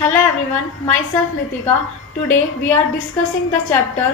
Hello everyone, myself Nitika. Today we are discussing the chapter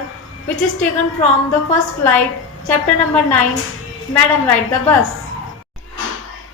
which is taken from the first flight, chapter number 9, Madam Ride the Bus.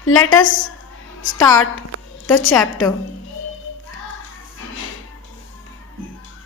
Let us start the chapter.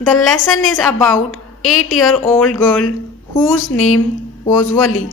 The lesson is about 8-year-old girl whose name was Wali.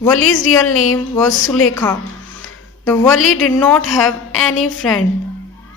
Wali's real name was Sulekha. The Wali did not have any friend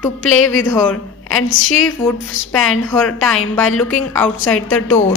to play with her and she would spend her time by looking outside the door.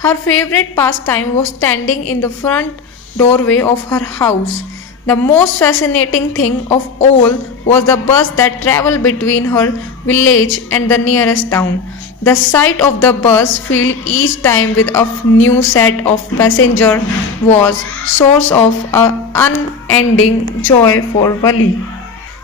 Her favorite pastime was standing in the front doorway of her house. The most fascinating thing of all was the bus that traveled between her village and the nearest town. The sight of the bus filled each time with a new set of passengers was source of unending joy for Wali.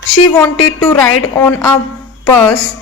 She wanted to ride on a bus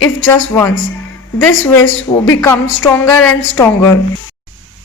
if just once. This wish would become stronger and stronger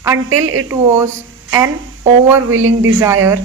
until it was an overwhelming desire.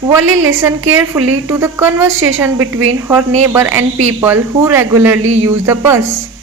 Wally listened carefully to the conversation between her neighbor and people who regularly use the bus.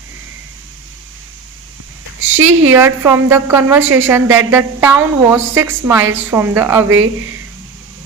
She heard from the conversation that the town was 6 miles from the away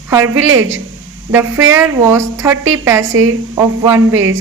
her village. The fare was 30 paise of one way.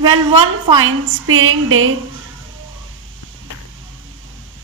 Well, one fine spring day,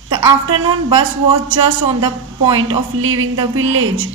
the afternoon bus was just on the point of leaving the village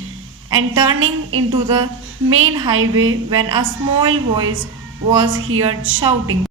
and turning into the main highway when a small voice was heard shouting.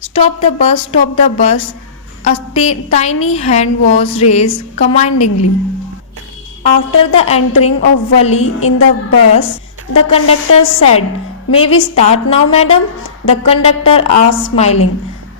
Stop the bus, stop the bus. A tiny hand was raised commandingly. After the entering of Wali in the bus, the conductor said, "May we start now, madam?" The conductor asked, smiling.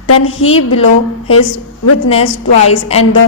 Then he blew his witness twice and the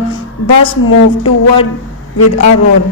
bus moved toward with a roar.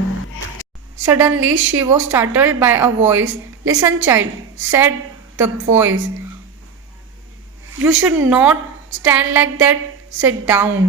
Suddenly she was startled by a voice. "Listen, child," said the voice. "You should not stand like that. Sit down."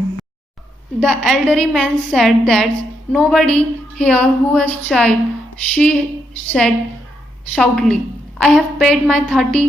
The elderly man said, "There's nobody here who has child," she said shoutily. "I have paid my 30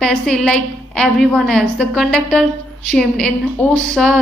paise like everyone else." The conductor chimed in, "Oh sir,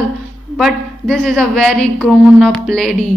but this is a very grown up lady.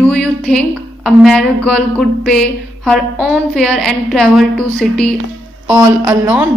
Do you think a married girl could pay her own fare and travel to city all alone?"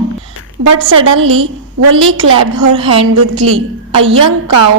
But suddenly Wally clapped her hand with glee. A young cow,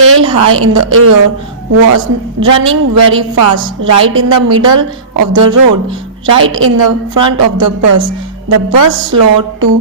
tail high in the air, was running very fast, right in the middle of the road, right in the front of the bus. The bus slowed to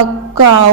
a cow,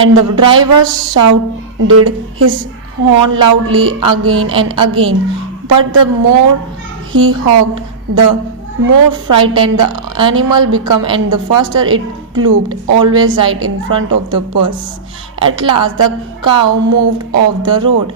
and the driver sounded his horn loudly again and again. But the more he honked, the more frightened the animal became, and the faster it galloped, always right in front of the bus. At last the cow moved off the road.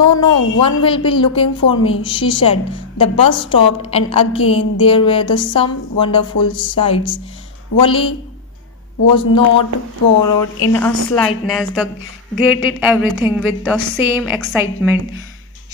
"No, no, one will be looking for me," she said. The bus stopped, and again there were some wonderful sights. Wally was not bored in a slightness. The greeted everything with the same excitement.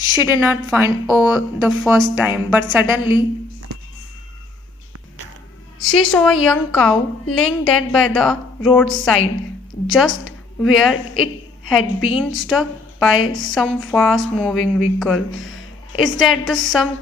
She did not find all the first time, but suddenly she saw a young cow laying dead by the roadside, just where it had been struck by some fast moving vehicle. "Is that the some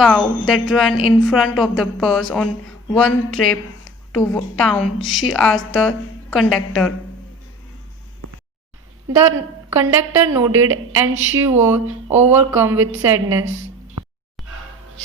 cow that ran in front of the bus on one trip to town?" she asked the conductor. The conductor nodded and she was overcome with sadness.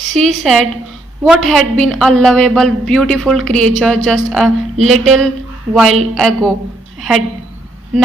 She said, "What had been a lovable, beautiful creature just a little while ago had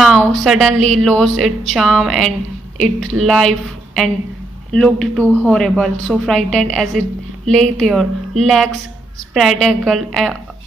now suddenly lost its charm and its life and looked too horrible, so frightened as it lay there, legs spread eagle,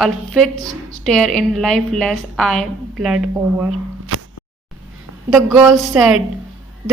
a fixed stare in lifeless eye, blood over." The girl said,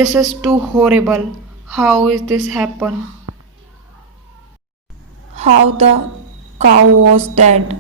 "This is too horrible. How is this happen?" How the cow was dead.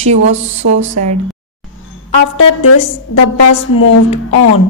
She was so sad. After this, the bus moved on.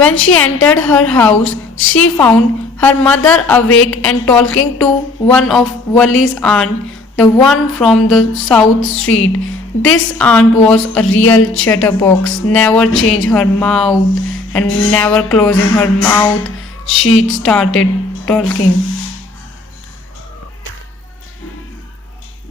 When she entered her house, she found her mother awake and talking to one of Wali's aunt, the one from the south street. This aunt was a real chatterbox, never changed her mouth and never closing her mouth. She started talking.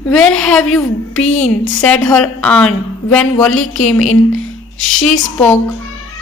Where have you been? Said her aunt when Wally came in. She spoke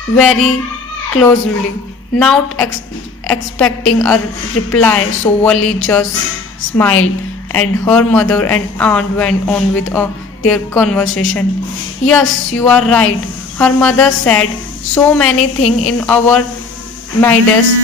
very closely, not expecting a reply, so Wally just smiled, and her mother and aunt went on with their conversation. Yes, you are right. Her mother said so many things in our midst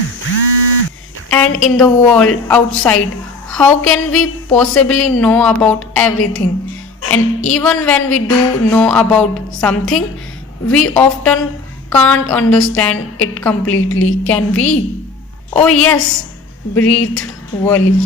and in the world outside. How can we possibly know about everything? And even when we do know about something, we often can't understand it completely, can we? Oh, yes, breathed Wally.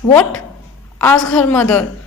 What? Asked her mother.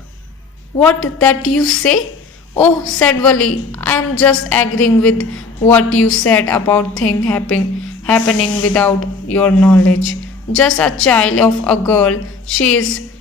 What that you say? Oh, said Wally, I am just agreeing with what you said about things happening without your knowledge. Just a child of a girl, she is,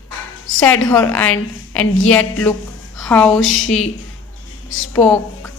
said her aunt, and yet look how she spoke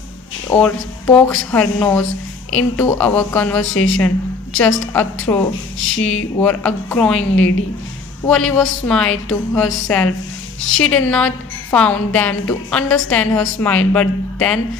or pokes her nose into our conversation. Just a throw she were a growing lady. Wally was smiled to herself. She did not found them to understand her smile, but then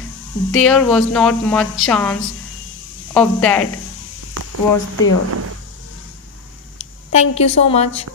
there was not much chance of that was there. Thank you so much.